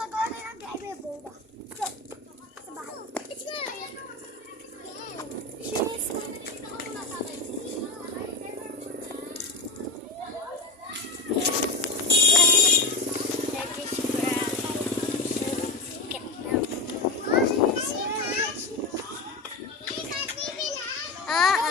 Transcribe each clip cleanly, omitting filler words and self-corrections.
gagawa tayo ng DIY boba. So, sa bahay. Let's go! Shinis na.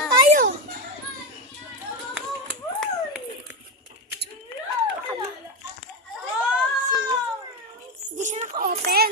Tayo! Hindi siya naka-open.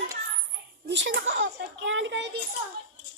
Hindi siya naka-open. Kaya halika kayo dito.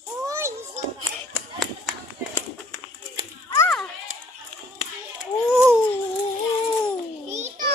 Uy! Ah! Ooh! Dito!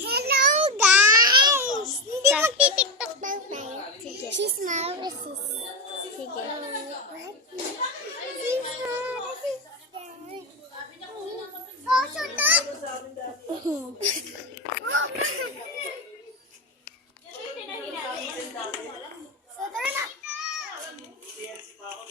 Hello, guys! Hindi magti-tiktok daw tayo. She's my resist. Sige. So, tara na.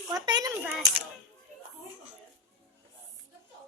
Kuha tayo ng bus.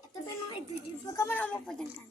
Ito ba yung mga ingredients? Huwag ka muna umupo dyan ka.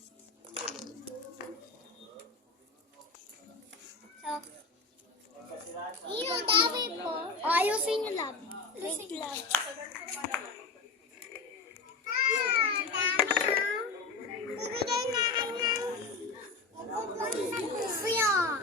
So, yung dami po. Ayusin yung lab. Ayusin yung lab. Bibigay na ang Fion.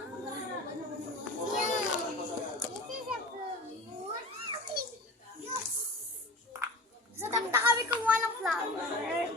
So, tapos kami kumuha ng flower.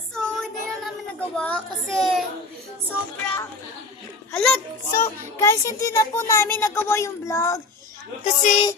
So, hindi na namin nagawa kasi sobrang halag. So, guys, hindi na po namin nagawa yung vlog kasi